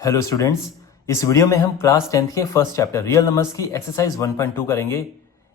Hello students, इस video में हम क्लास 10th के फर्स्ट चैप्टर रियल नंबर्स की एक्सरसाइज 1.2 करेंगे।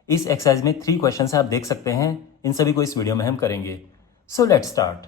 इस एक्सरसाइज में 3 क्वेश्चन आप देख सकते हैं। इन सभी को इस वीडियो में हम करेंगे। So let's start.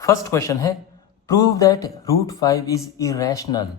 First question है, prove that root 5 is irrational.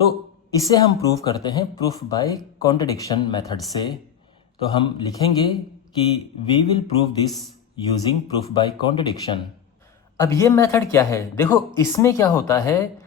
तो इसे हम प्रूव करते हैं प्रूफ बाय कॉन्ट्रडिक्शन मेथड से। तो हम लिखेंगे कि we will prove this using proof by contradiction. अब ये मेथड क्या है, देखो इसमें क्या होता है,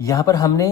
यहाँ पर हमने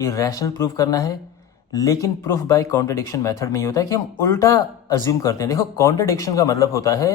इरेशनल प्रूफ करना है, लेकिन प्रूफ बाय कॉन्ट्रडिक्शन मेथड में ये होता है कि हम उल्टा अज्यूम करते हैं। देखो कॉन्ट्रडिक्शन का मतलब होता है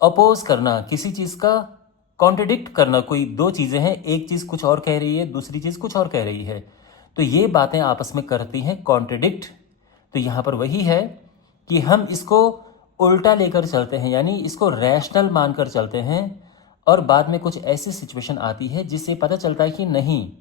अपोज करना, किसी चीज का कॉन्ट्रडिक्ट करना। कोई दो चीजें हैं, एक चीज कुछ और कह रही है, दूसरी चीज कुछ और कह रही है, तो ये बातें आपस में करती हैं कॉन्ट्रडिक्ट। तो यहां पर वही है कि हम इसको उल्टा लेकर चलते हैं, यानी इसको रैशनल मानकर चलते हैं, और बाद में कुछ ऐसी सिचुएशन आती है जिससे पता चलता है कि नहीं,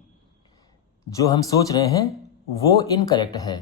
जो हम सोच रहे हैं वो इनकरेक्ट है।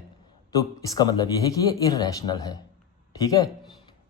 तो इसका मतलब ये है कि ये इररेशनल है। ठीक है,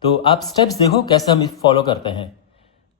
तो आप स्टेप्स देखो कैसे हम फॉलो करते हैं।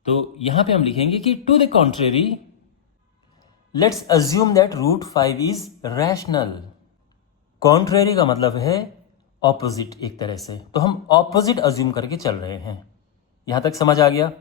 तो यहां पे हम लिखेंगे कि to the contrary let's assume that root 5 is rational. Contrary का मतलब है ऑपोजिट एक तरह से, तो हम ऑपोजिट अज्यूम करके चल रहे हैं। यहां तक समझ आ गया।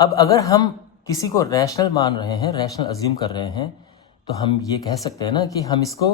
अब अगर हम किसी को रैशनल मान रहे हैं, रैशनल अज्यूम कर रहे हैं, तो हम ये कह सकते हैं ना कि हम इसको,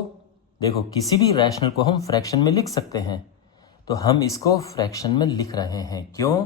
देखो किसी भी रैशनल को हम फ्रैक्शन में लिख सकते हैं, तो हम इसको फ्रैक्शन में लिख रहे हैं। क्यों?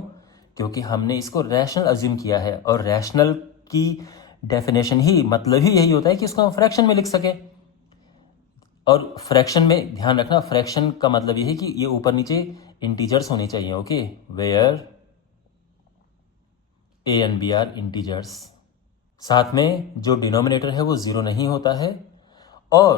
क्योंकि हमने इसको रैशनल अज्यूम किया है, और रैशनल की डेफिनेशन ही, मतलब ही यही होता है कि इसको हम फ्रैक्शन में लिख सके। और फ्रैक्शन में ध्यान रखना, फ्रैक्शन का मतलब ये है कि ये ऊपर नीचे इंटीजर्स होने चाहिए। Okay, where A and B are integers. साथ में जो डिनोमिनेटर है वो जीरो नहीं होता है। और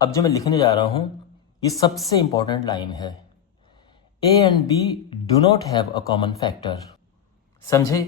अब जो मैं लिखने जा रहा हूं, ये सबसे इंपॉर्टेंट लाइन है, a and b do not have a common factor. समझे?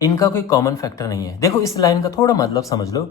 इनका कोई कॉमन फैक्टर नहीं है। देखो इस लाइन का थोड़ा मतलब समझ लो।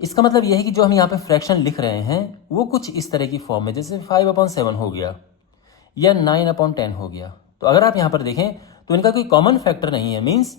इसका मतलब यह है कि जो हम यहाँ पे फ्रैक्शन लिख रहे हैं वो कुछ इस तरह की फॉर्म में, जैसे 5/7 हो गया या 9/10 हो गया। तो अगर आप यहाँ पर देखें तो इनका कोई कॉमन फैक्टर नहीं है। मीन्स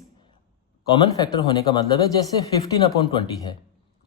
कॉमन फैक्टर होने का मतलब है जैसे 15/20 है,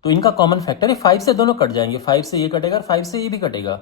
तो इनका कॉमन फैक्टर है 5 से दोनों कट जाएंगे, 5 से ये कटेगा और 5 से ये भी कटेगा।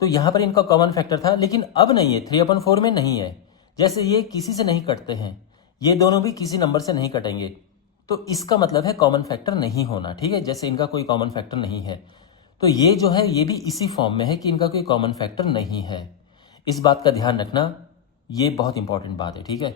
तो यहां पर इनका कॉमन फैक्टर था, लेकिन अब नहीं है, 3/4 में नहीं है। जैसे ये किसी से नहीं कटते हैं, ये दोनों भी किसी नंबर से नहीं कटेंगे, तो इसका मतलब है कॉमन फैक्टर नहीं होना। ठीक है, जैसे इनका कोई कॉमन फैक्टर नहीं है, तो ये जो है ये भी इसी फॉर्म में है कि इनका कोई कॉमन फैक्टर नहीं है। इस बात का ध्यान रखना, ये बहुत इंपॉर्टेंट बात है। ठीक है,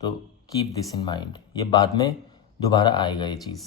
तो कीप दिस इन माइंड, ये बाद में दोबारा आएगा ये चीज़।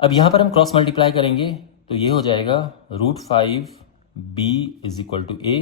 अब यहां पर हम क्रॉस मल्टीप्लाई करेंगे, तो ये हो जाएगा √5b = a।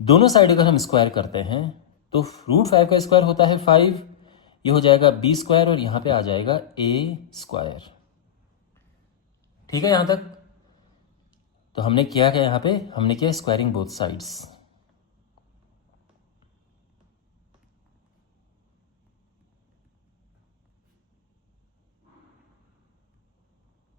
दोनों साइड अगर हम स्क्वायर करते हैं तो √5 का स्क्वायर होता है 5, ये हो जाएगा b², और यहां पे आ जाएगा a²। ठीक है यहां तक? तो हमने किया क्या, यहां पे हमने किया स्क्वायरिंग बोथ साइड्स।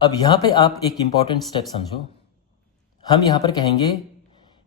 अब यहां पे आप एक इंपॉर्टेंट स्टेप समझो। हम यहां पर कहेंगे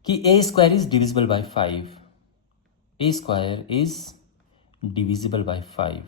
कि a² is divisible by 5, a² is divisible by 5।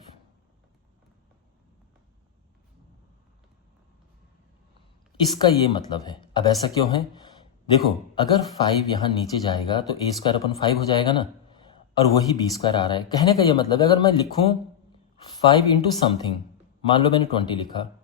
इसका ये मतलब है। अब ऐसा क्यों है? देखो अगर 5 यहां नीचे जाएगा तो a²/5 हो जाएगा ना, और वही b² आ रहा है। कहने का ये मतलब है, अगर मैं लिखूं 5 इंटू समथिंग, मान लो मैंने 20 लिखा,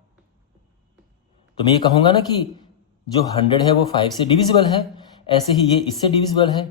तो मैं ये कहूंगा ना कि जो 100 है वो 5 से डिविजिबल है, ऐसे ही ये इससे डिविजिबल है।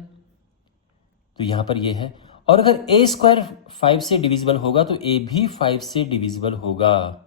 तो यहां पर ये है, और अगर a² 5 से डिविजिबल होगा तो a भी 5 से डिविजिबल होगा।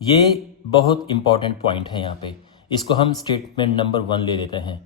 ये बहुत इंपॉर्टेंट पॉइंट है यहाँ पे। इसको हम स्टेटमेंट नंबर 1 ले लेते हैं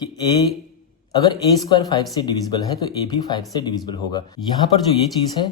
कि अगर a² 5 से डिविजिबल है तो a भी 5 से डिविजिबल होगा। यहां पर जो ये चीज़ है,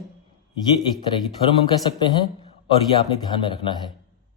ये एक तरह की थ्योरम हम कह सकते हैं, और ये आपने ध्यान में रखना है।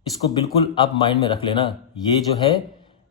इसको बिल्कुल आप माइंड में रख लेना, ये जो है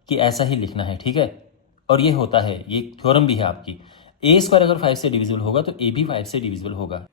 कि ऐसा ही लिखना है। ठीक है, और ये होता है, ये थ्योरम भी है आपकी, a² अगर 5 से डिविजिबल होगा तो a भी 5 से डिविजिबल होगा।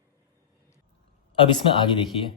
अब इसमें आगे देखिए,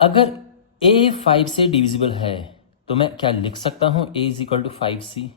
अगर a 5 से डिविजिबल है तो मैं क्या लिख सकता हूं, a = 5c।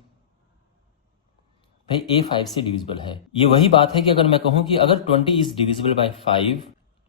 भाई ए 5 से डिविजिबल है। ये वही बात है कि अगर मैं कहूं कि अगर 20 इज डिविजिबल बाय 5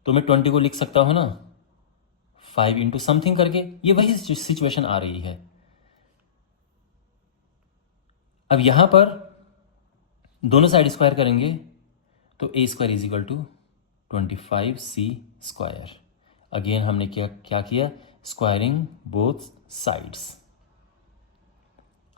तो मैं 20 को लिख सकता हूं ना 5 इंटू समथिंग करके। ये वही सिचुएशन आ रही है। अब यहां पर दोनों साइड स्क्वायर करेंगे तो A square is equal to 25c²। Again हमने क्या किया, स्क्वायरिंग बोथ साइड्स।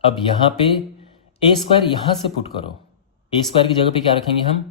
अब यहां पे ए स्क्वायर यहां से पुट करो, ए स्क्वायर की जगह पे क्या रखेंगे हम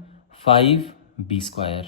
5b²।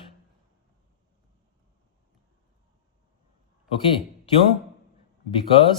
ओके, क्यों? Because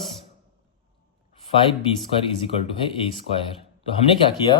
5b² is equal to है a²। तो हमने क्या किया,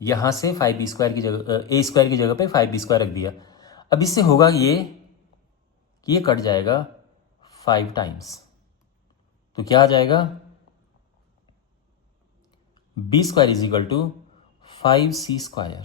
यहां से 5b² की जगह a² की जगह पे 5b² रख दिया। अब इससे होगा ये कि ये कट जाएगा 5 टाइम्स, तो क्या आ जाएगा b² is equal to 5c²।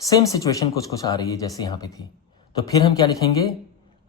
Same situation कुछ कुछ आ रही है जैसे यहां पे थी। तो फिर हम क्या लिखेंगे,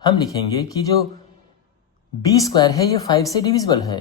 हम लिखेंगे कि जो b² है ये 5 से डिविजिबल है।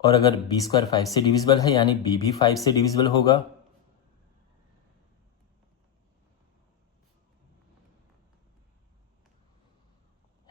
और अगर b² 5 से डिविजिबल है यानी b भी 5 से डिविजिबल होगा।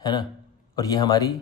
है ना। और ये हमारी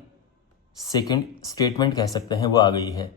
सेकंड स्टेटमेंट कह सकते हैं वो आ गई है।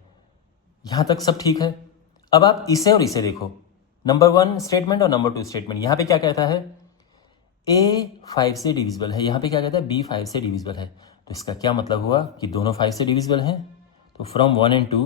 यहां तक सब ठीक है। अब आप इसे और इसे देखो, नंबर 1 स्टेटमेंट और नंबर 2 स्टेटमेंट। यहां पे क्या कहता है, a 5 से डिविजिबल है, यहां पे क्या कहता है b 5 से डिविजिबल है। तो इसका क्या मतलब हुआ कि दोनों 5 से डिविजिबल हैं। तो from 1 and 2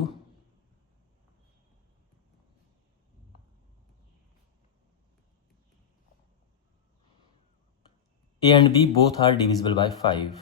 a and b both are divisible by 5।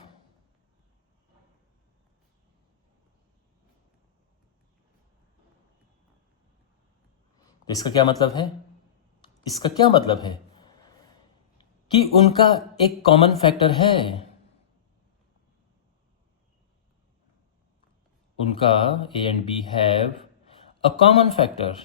तो इसका क्या मतलब है, इसका क्या मतलब है कि उनका एक कॉमन फैक्टर है। उनका a and b have a common factor.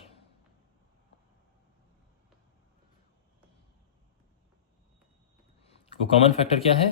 वो कॉमन फैक्टर क्या है,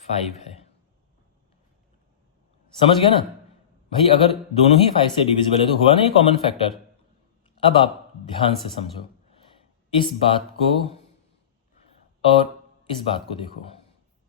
5 है। समझ गया ना भाई, अगर दोनों ही 5 से डिविजिबल है तो हुआ ना ये कॉमन फैक्टर। अब आप ध्यान से समझो इस बात को और इस बात को, देखो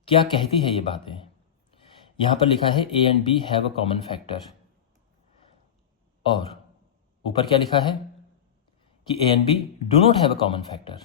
क्या कहती है ये बातें। यहां पर लिखा है a and b have a common factor, और ऊपर क्या लिखा है कि a and b do not have a common factor.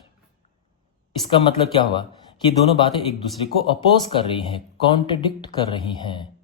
इसका मतलब क्या हुआ कि दोनों बातें एक दूसरे को अपोज कर रही हैं, कॉन्ट्रडिक्ट कर रही हैं।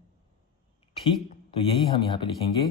ठीक, तो यही हम यहां पे लिखेंगे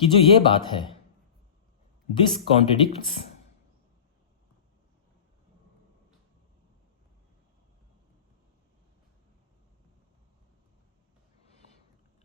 कि जो ये बात है, this contradicts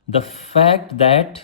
the fact that,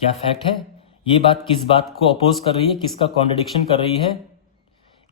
क्या फैक्ट है, ये बात किस बात को अपोज कर रही है, किसका कॉन्ट्रडिक्शन कर रही है,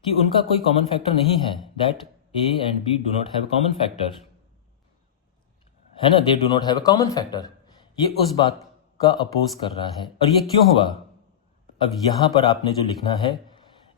कि उनका कोई कॉमन फैक्टर नहीं है। That a and b do not have common factor, है ना, they do not have common factor. ये उस बात का अपोज कर रहा है। और ये क्यों हुआ, अब यहां पर आपने जो लिखना है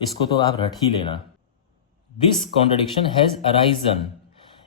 इसको तो आप रट ही लेना। दिस कॉन्ट्रडिक्शन हैज अराइजन,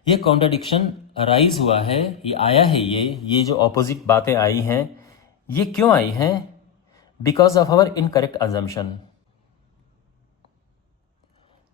ये कॉन्ट्रडिक्शन अराइज हुआ है, ये आया है, ये जो ऑपोजिट बातें आई हैं ये क्यों आई हैं, because of our incorrect assumption.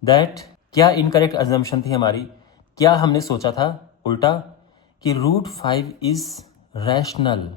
That, क्या इनकरेक्ट अजम्पशन थी हमारी, क्या हमने सोचा था उल्टा कि √5 is rational.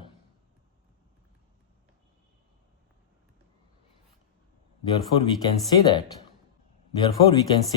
Therefore we can say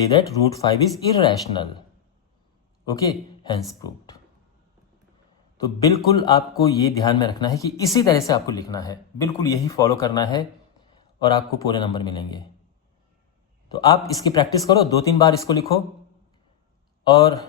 that √5 is irrational. Okay, hence proved. तो बिल्कुल आपको ये ध्यान में रखना है कि इसी तरह से आपको लिखना है, बिल्कुल यही फॉलो करना है और आपको पूरे नंबर मिलेंगे। तो आप इसकी प्रैक्टिस करो, 2-3 बार इसको लिखो। और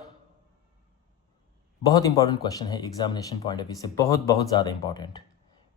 बहुत इंपॉर्टेंट क्वेश्चन है एग्जामिनेशन पॉइंट ऑफ व्यू से, बहुत बहुत ज़्यादा इंपॉर्टेंट।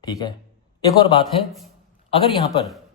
ठीक है, एक और बात है, अगर यहां पर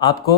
आपको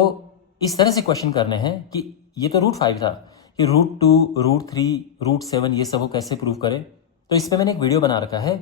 इस तरह से क्वेश्चन करने हैं कि ये तो √5 था, कि √2, √3, √7 ये सब वो कैसे प्रूव करें, तो इस पर मैंने एक वीडियो बना रखा है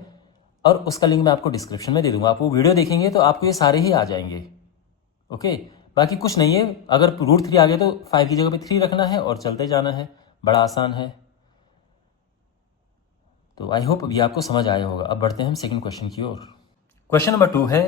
और उसका लिंक मैं आपको डिस्क्रिप्शन में दे दूंगा। आप वो वीडियो देखेंगे तो आपको ये सारे ही आ जाएंगे। ओके, बाकी कुछ नहीं है, अगर रूट 3 आ गया तो 5 की जगह पे 3 रखना है और चलते जाना है, बड़ा आसान है। तो आई होप अभी आपको समझ आया होगा। अब बढ़ते हैं हम सेकंड क्वेश्चन की ओर। क्वेश्चन नंबर 2 है,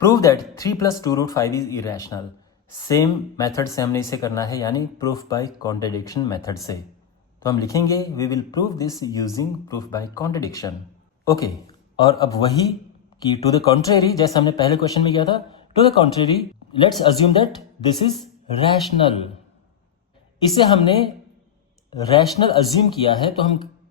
prove that 3 + 2√5 is irrational. Same method से हमने इसे करना है, यानी प्रूफ बाय कॉन्ट्रडिक्शन मेथड से। तो हम लिखेंगे we will prove this using proof by contradiction. Okay, और अब वही कि टू द कॉन्ट्रेरी, जैसे हमने पहले क्वेश्चन में किया था, to the contrary let's assume that this is rational. इसे हमने रैशनल अज्यूम किया है तो हम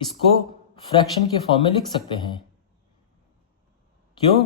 इसको फ्रैक्शन के फॉर्म में लिख सकते हैं। क्यों?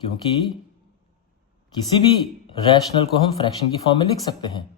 क्योंकि किसी भी रैशनल को हम फ्रैक्शन की फॉर्म में लिख सकते हैं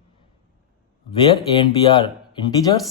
where A and B are integers,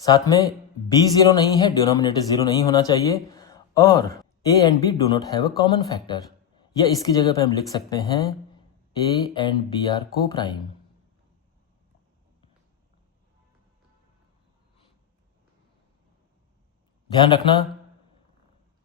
साथ में बी जीरो नहीं है, डिनोमिनेटर जीरो नहीं होना चाहिए, और ए and b do not have a common factor. या इसकी जगह पे हम लिख सकते हैं a and B are coprime. ध्यान रखना,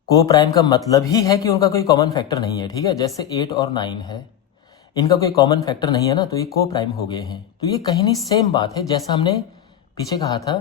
को प्राइम का मतलब ही है कि उनका कोई कॉमन फैक्टर नहीं है, ठीक है। जैसे 8 और 9 है, इनका कोई कॉमन फैक्टर नहीं है ना, तो ये को प्राइम हो गए हैं। तो ये कहीं नहीं सेम बात है, जैसा हमने पीछे कहा था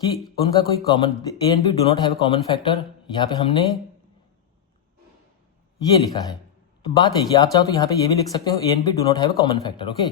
कि उनका कोई common, a and b do not have a common factor, यहाँ पे हमने ये लिखा है। तो बात है कि आप चाहो तो यहाँ पे ये भी लिख सकते हो a and b do not have a common factor, okay.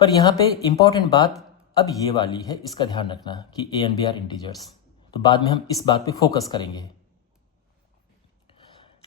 पर यहाँ पे इंपॉर्टेंट बात अब ये वाली है, इसका ध्यान रखना कि a and B are integers. तो बाद में हम इस बात पे फोकस करेंगे।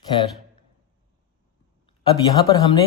खैर, अब यहां पर हमने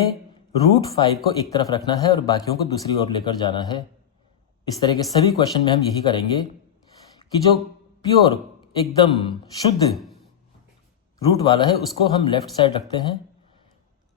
√5 को एक तरफ रखना है और बाकियों को दूसरी ओर लेकर जाना है। इस तरह के सभी क्वेश्चन में हम यही करेंगे कि जो प्योर एकदम शुद्ध रूट वाला है उसको हम लेफ्ट साइड रखते हैं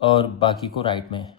और बाकी को राइट में।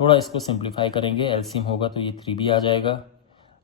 थोड़ा इसको सिंप्लीफाई करेंगे, एलसीएम होगा तो ये 3b आ जाएगा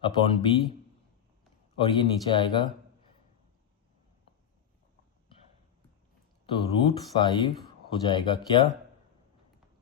अपॉन b, और ये नीचे आएगा तो √5 हो जाएगा क्या,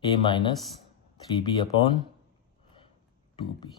a - 3b अपॉन 2b।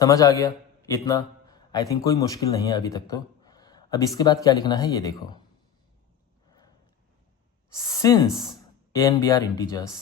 समझ आ गया इतना? आई थिंक कोई मुश्किल नहीं है अभी तक तो। अब इसके बाद क्या लिखना है ये देखो, since a and b are integers,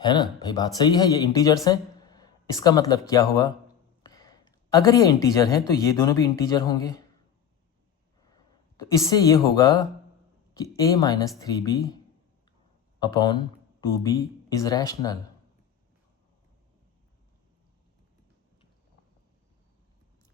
है ना भाई, बात सही है, ये इंटीजर्स हैं। इसका मतलब क्या हुआ, अगर ये इंटीजर हैं तो ये दोनों भी इंटीजर होंगे। तो इससे ये होगा कि a - 3b upon 2b is rational.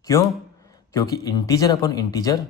क्यों? क्योंकि integer upon integer,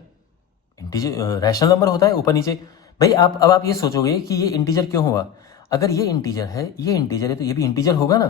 integer rational number होता है, ऊपर नीचे। भाई अब आप ये सोचोगे कि ये इंटीजर क्यों हुआ, अगर ये इंटीजर है, ये इंटीजर है, तो ये भी इंटीजर होगा ना।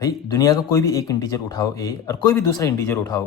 भाई दुनिया का कोई भी एक इंटीजर उठाओ a, और कोई भी दूसरा इंटीजर उठाओ,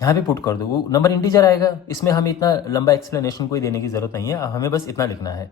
यहाँ पे पुट कर दो, वो नंबर इंटीजर आएगा। इसमें हमें इतना लंबा एक्सप्लेनेशन कोई देने की जरूरत नहीं है, हमें बस इतना लिखना है।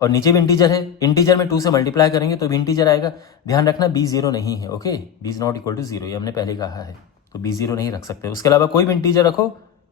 और नीचे भी इंटीजर है, इंटीजर में 2 से मल्टीप्लाई करेंगे तो भी इंटीजर आएगा। ध्यान रखना b जीरो नहीं है, okay, b is not equal to zero, ये हमने पहले कहा है, तो b जीरो नहीं रख सकते। उसके अलावा कोई भी इंटीजर रखो,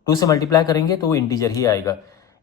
2 से मल्टीप्लाई करेंगे तो वो इंटीजर ही आएगा,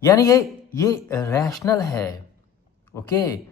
यानी ये रैशनल है, ओके।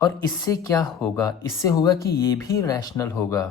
और इससे क्या होगा, इससे होगा कि ये भी रैशनल होगा।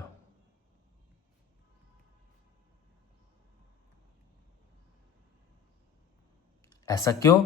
ऐसा क्यों?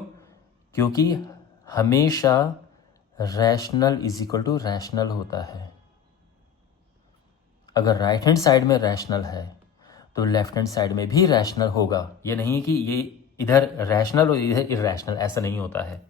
क्योंकि हमेशा rational is equal to rational होता है। अगर राइट हैंड साइड में रैशनल है तो लेफ्ट हैंड साइड में भी रैशनल होगा। ये नहीं कि ये इधर रैशनल और इधर इरैशनल, ऐसा नहीं होता है।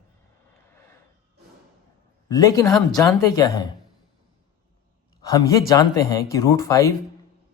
लेकिन हम जानते क्या हैं, हम ये जानते हैं कि √5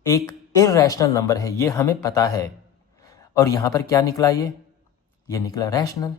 एक इरैशनल नंबर है, ये हमें पता है। और यहां पर क्या निकला, ये निकला रैशनल।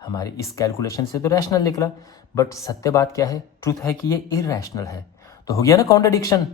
हमारी इस कैलकुलेशन से तो रैशनल निकला, बट सत्य बात क्या है, ट्रूथ है कि ये इरैशनल है। तो हो गया ना कॉन्ट्रडिक्शन।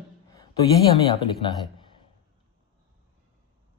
तो यही हमें यहां पे लिखना है,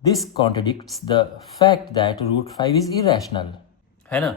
this contradicts the fact that √5 is irrational, है ना।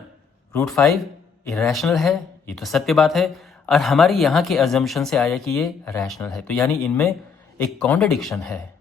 √5 इरैशनल है, ये तो सत्य बात है, और हमारी यहां के अजम्पशन से आया कि ये रैशनल है, तो यानी इनमें एक कॉन्ट्रडिक्शन है।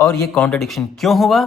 और ये कॉन्ट्रडिक्शन क्यों हुआ,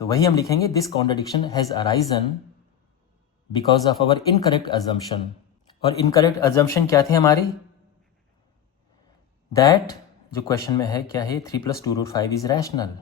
तो वही हम लिखेंगे, this contradiction has arisen because of our incorrect assumption. और इनकरेक्ट अजम्पशन क्या थे हमारी, दैट जो क्वेश्चन में है क्या है, 3 + 2√5 इज रैशनल।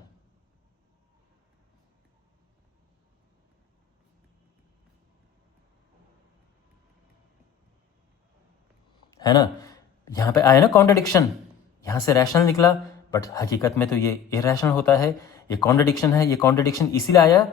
है ना, यहाँ पे आया ना कॉन्ट्रडिक्शन, यहाँ से रैशनल निकला बट हकीकत में तो ये इरैशनल होता है, ये कॉन्ट्रडिक्शन है। ये कॉन्ट्रडिक्शन इसीलिए आया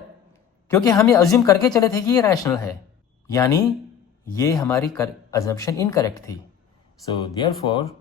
क्योंकि हम ये अज्यूम करके चले थे कि ये रैशनल है, यानी ये हमारी अजम्पशन इनकरेक्ट थी। So therefore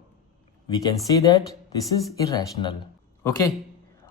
we can say that this is irrational. Okay,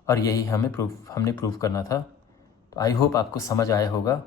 और यही हमने प्रूव करना था। तो आई होप आपको समझ आया होगा।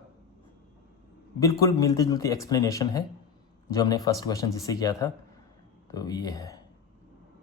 बिल्कुल मिलती जुलती एक्सप्लेनेशन है जो हमने फर्स्ट क्वेश्चन जिससे किया था। तो ये है,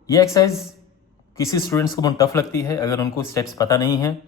ये एक्सरसाइज किसी स्टूडेंट्स को बहुत टफ लगती है अगर उनको स्टेप्स पता नहीं है,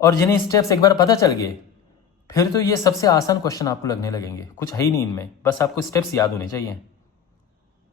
और जिन्हें स्टेप्स एक बार पता चल गए फिर तो ये सबसे आसान क्वेश्चन आपको लगने लगेंगे। कुछ है ही नहीं इनमें, बस आपको स्टेप्स याद होने चाहिए।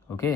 ओके,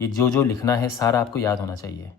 ये जो जो लिखना है सारा आपको याद होना चाहिए।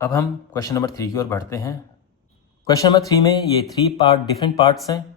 अब हम क्वेश्चन नंबर 3 की ओर बढ़ते हैं। क्वेश्चन नंबर 3 में ये 3 डिफरेंट पार्ट्स हैं,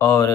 और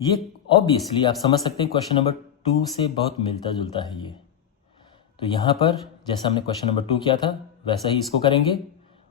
ये ऑब्वियसली आप समझ सकते हैं क्वेश्चन नंबर 2 से बहुत मिलता जुलता है ये। तो यहाँ पर जैसा हमने क्वेश्चन नंबर 2 किया था वैसा ही इसको करेंगे।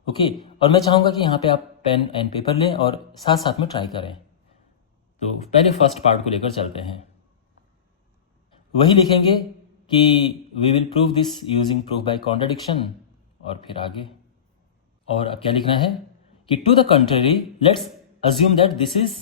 ओके, और मैं चाहूँगा कि यहाँ पे आप पेन एंड पेपर लें और साथ साथ में ट्राई करें। तो पहले फर्स्ट पार्ट को लेकर चलते हैं। वही लिखेंगे कि we will prove this using proof by contradiction, और फिर आगे। और अब क्या लिखना है कि to the contrary let's assume that this is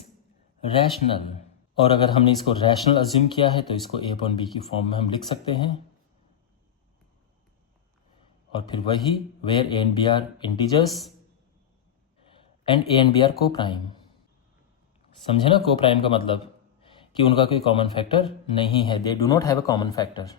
rational. और अगर हमने इसको रैशनल अज्यूम किया है तो इसको a/b की फॉर्म में हम लिख सकते हैं। और फिर वही where a and b are integers and a and b are coprime. समझे ना, को प्राइम का मतलब कि उनका कोई कॉमन फैक्टर नहीं है, they do not have a common factor.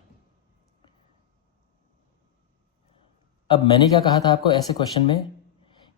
अब मैंने क्या कहा था आपको ऐसे क्वेश्चन में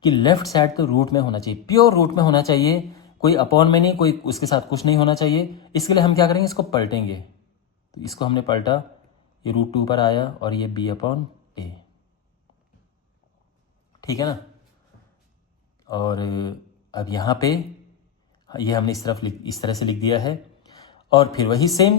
कि लेफ्ट साइड तो रूट में होना चाहिए, प्योर रूट में होना चाहिए, कोई अपॉन में नहीं, कोई उसके साथ कुछ नहीं होना चाहिए। इसके लिए हम क्या करेंगे, इसको पलटेंगे। तो इसको हमने पलटा, ये √2 पर आया और ये b/a, ठीक है ना। और अब यहाँ पे ये हमने इस तरह से लिख दिया है। और फिर वही same,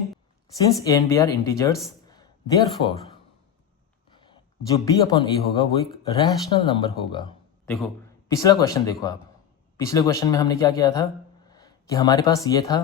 since a and b are integers therefore जो b/a होगा वो एक रैशनल नंबर होगा। देखो पिछला क्वेश्चन देखो आप, पिछले क्वेश्चन में हमने क्या किया था कि हमारे पास ये था,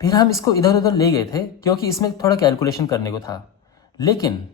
फिर हम इसको इधर उधर ले गए थे क्योंकि इसमें थोड़ा कैलकुलेशन करने को था, लेकिन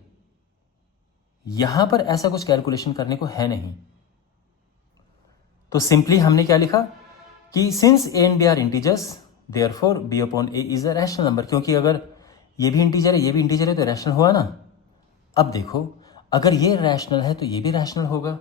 यहां पर ऐसा कुछ कैलकुलेशन करने को है नहीं। तो सिंपली हमने क्या लिखा कि since a and b are integers therefore b/a is a rational number, क्योंकि अगर ये भी इंटीजर है ये भी इंटीजर है तो रैशनल हुआ ना। अब देखो अगर ये रैशनल है तो ये भी रैशनल होगा।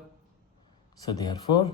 सो देयरफॉर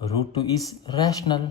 √2 इज रैशनल,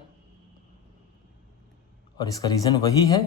और इसका रीजन वही है।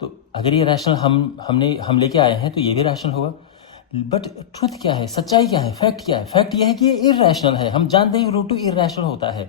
तो अगर ये रैशनल हम लेके आए हैं तो ये भी रैशनल होगा। बट ट्रुथ क्या है, सच्चाई क्या है, फैक्ट क्या है? फैक्ट ये है कि ये इरैशनल है। हम जानते हैं √2 इरैशनल होता है,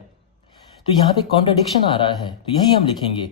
तो यहाँ पे कॉन्ट्रडिक्शन आ रहा है, तो यही हम लिखेंगे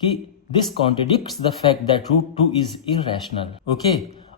कि this contradicts the fact that √2 is irrational. Okay,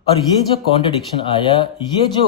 और ये जो कॉन्ट्रडिक्शन आया, ये जो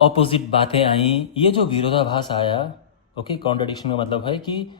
ऑपोजिट बातें आई, ये जो विरोधाभास आया, ओके, कॉन्ट्रडिक्शन का मतलब है कि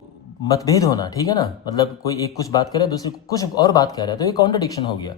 मतभेद होना, ठीक है ना, मतलब कोई एक कुछ बात कर रहा है दूसरी कुछ और बात कर रहा है, तो ये कॉन्ट्रडिक्शन हो गया।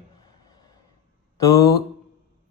तो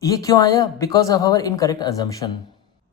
ये क्यों आया? Because of our incorrect assumption.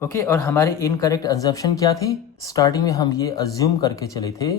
Okay, और हमारी इनकरेक्ट अजम्पशन क्या थी? स्टार्टिंग में हम ये अज्यूम करके चले थे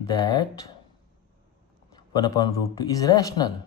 that 1/√2 is rational.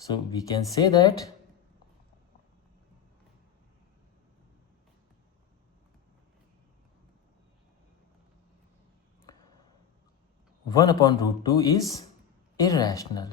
So we can say that (1/√2 is irrational.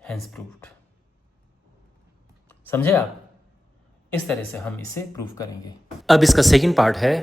Hence proved. समझे आप? इस तरह से हम इसे प्रूव करेंगे। अब इसका सेकंड पार्ट है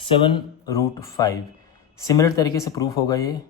7√5। सिमिलर तरीके से प्रूफ होगा ये।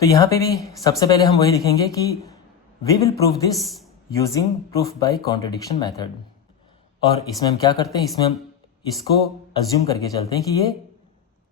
तो यहाँ पे भी सबसे पहले हम वही लिखेंगे कि we will prove this using proof by contradiction method. और इसमें हम क्या करते हैं, इसमें हम इसको अज्यूम करके चलते हैं कि ये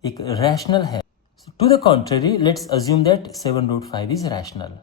एक रैशनल है। To the contrary let's assume that 7√5 is rational.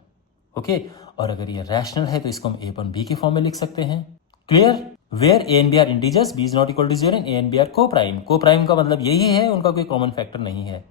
Okay, और अगर ये रैशनल है तो इसको हम ए अपॉन बी के फॉर्म में लिख सकते हैं। Clear? Where A and B are integers, B is not equal to 0 and A and B are coprime. Coprime का मतलब यही है, उनका कोई कॉमन फैक्टर नहीं है।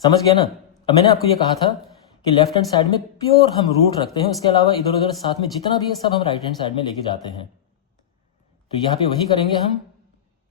समझ गया ना? अब मैंने आपको ये कहा था कि लेफ्ट हैंड साइड में प्योर हम रूट रखते हैं, उसके अलावा इधर उधर साथ में जितना भी है सब हम राइट हैंड साइड में लेके जाते हैं। तो यहाँ पे वही करेंगे हम,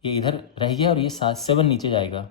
ये इधर रह गया और ये 7 नीचे जाएगा।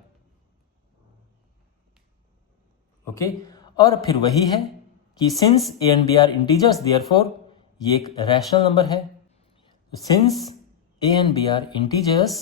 ओके, और फिर वही है कि since A and B are integers therefore ये एक रैशनल नंबर है। Since A and B are integers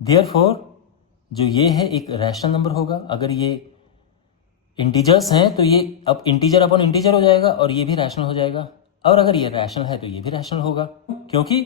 therefore जो ये है एक रैशनल नंबर होगा। अगर ये इंटीजर्स हैं तो ये अब इंटीजर अपॉन इंटीजर हो जाएगा और ये भी रैशनल हो जाएगा। और अगर ये रैशनल है तो ये भी रैशनल होगा, क्योंकि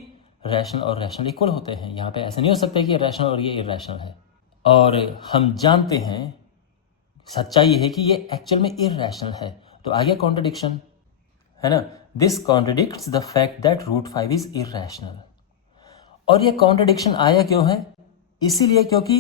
रैशनल और रैशनल इक्वल होते हैं। यहाँ पे ऐसा नहीं हो सकता कि ये रैशनल और ये इररैशनल है। और हम जानते हैं, सच्चाई ये है कि ये एक्चुअल में इररैशनल है। तो आ गया कॉन्ट्रडिक्शन, है ना? This contradicts the fact that √5 is irrational. और ये कॉन्ट्रडिक्शन आया क्यों है? इसीलिए क्योंकि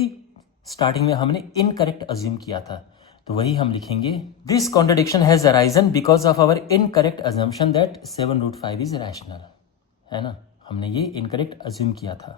स्टार्टिंग में हमने इनकरेक्ट अज्यूम किया था। तो वही हम लिखेंगे, this contradiction has arisen because of our incorrect assumption that 7√5 is rational. है ना? हमने ये इनकरेक्ट अज्यूम किया था।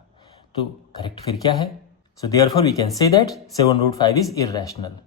तो करेक्ट फिर क्या है? So therefore we can say that 7√5 is irrational.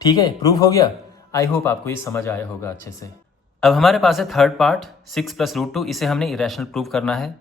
ठीक है, प्रूफ हो गया। आई होप आपको ये समझ आया होगा अच्छे से। अब हमारे पास है थर्ड पार्ट 6 + √2। इसे हमने इरैशनल प्रूव करना है।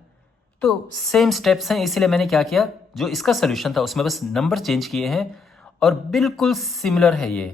तो सेम स्टेप्स हैं, इसीलिए मैंने क्या किया, जो इसका सोल्यूशन था उसमें बस नंबर चेंज किए हैं और बिल्कुल सिमिलर है ये।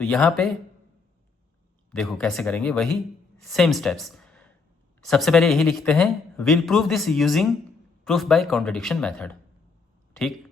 तो यहां पे देखो कैसे करेंगे, वही सेम स्टेप्स। सबसे पहले यही लिखते हैं, will prove this using proof by contradiction method. ठीक,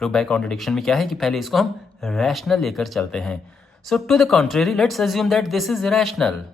प्रूफ बाय कॉन्ट्रडिक्शन में क्या है कि पहले इसको हम रैशनल लेकर चलते हैं। So to the contrary let's assume that this is rational.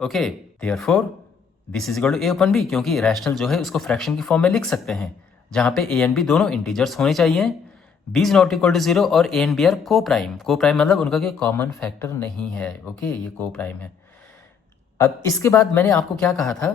Okay, therefore this is equal to A upon B, क्योंकि रैशनल जो है उसको फ्रैक्शन की फॉर्म में लिख सकते हैं, जहां पे ए एंड बी दोनों इंटीजर्स होने चाहिए, B is not equal to 0 और ए and B are coprime. Coprime मतलब उनका कोई कॉमन फैक्टर नहीं है। ओके, ये को प्राइम है। अब इसके बाद मैंने आपको क्या कहा था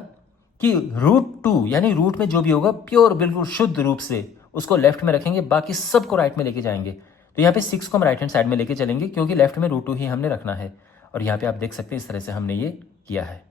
कि √2 यानी रूट में जो भी होगा प्योर बिल्कुल शुद्ध रूप से उसको लेफ्ट में रखेंगे, बाकी सबको राइट में लेके जाएंगे। तो यहाँ पे 6 को हम राइट हैंड साइड में लेके चलेंगे, क्योंकि लेफ्ट में √2 ही हमने रखना है। और यहाँ पे आप देख सकते हैं इस तरह से हमने ये किया है।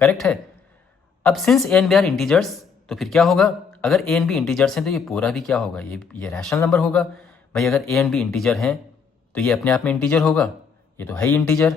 करेक्ट है? अब since A and B are integers, तो फिर क्या होगा, अगर ए एंड बी इंटीजर्स हैं तो ये पूरा भी क्या होगा, ये रैशनल नंबर होगा। भाई अगर ए एंड बी इंटीजर हैं तो ये अपने आप में इंटीजर होगा, ये तो है ही integer.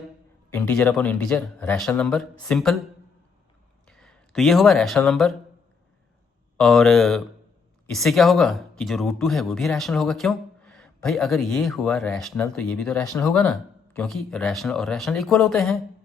Integer upon integer rational number, simple. तो ये होगा रैशनल नंबर। और इससे क्या होगा कि जो √2 है वो भी रैशनल होगा। क्यों भाई? अगर ये हुआ रैशनल तो ये भी तो रैशनल होगा ना, क्योंकि रैशनल और रैशनल इक्वल होते हैं।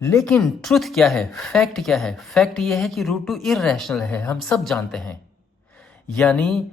लेकिन ट्रुथ क्या है, फैक्ट क्या है? फैक्ट ये है कि √2 इररैशनल है, हम सब जानते हैं। यानी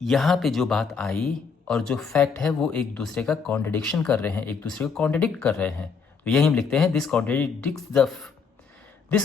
यहां पे जो बात आई और जो फैक्ट है वो एक दूसरे का कॉन्ट्रडिक्शन कर रहे हैं, एक दूसरे को कॉन्ट्रडिक्ट कर रहे हैं। तो यही हम लिखते हैं, this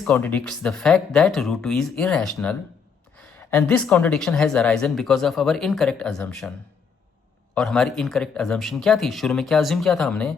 contradicts the fact that √2 is irrational and this contradiction has arisen because of our incorrect assumption. और हमारी इनकरेक्ट अजम्पशन क्या थी? शुरू में क्या अज्यूम किया था हमने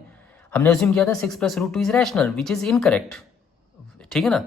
अज्यूम किया था 6 + √2 is rational, which is incorrect. ठीक है ना?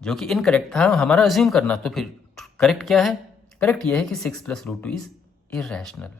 जो कि इनकरेक्ट था हमारा अज्यूम करना। तो फिर करेक्ट क्या है? करेक्ट ये है कि 6 + √2 इज इररैशनल।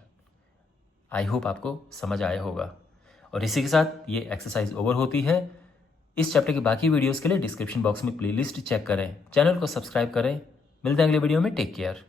आई होप आपको समझ आया होगा। और इसी के साथ ये एक्सरसाइज ओवर होती है। इस चैप्टर की बाकी वीडियोस के लिए डिस्क्रिप्शन बॉक्स में प्लेलिस्ट चेक करें, चैनल को सब्सक्राइब करें। मिलते हैं अगले वीडियो में। Take care.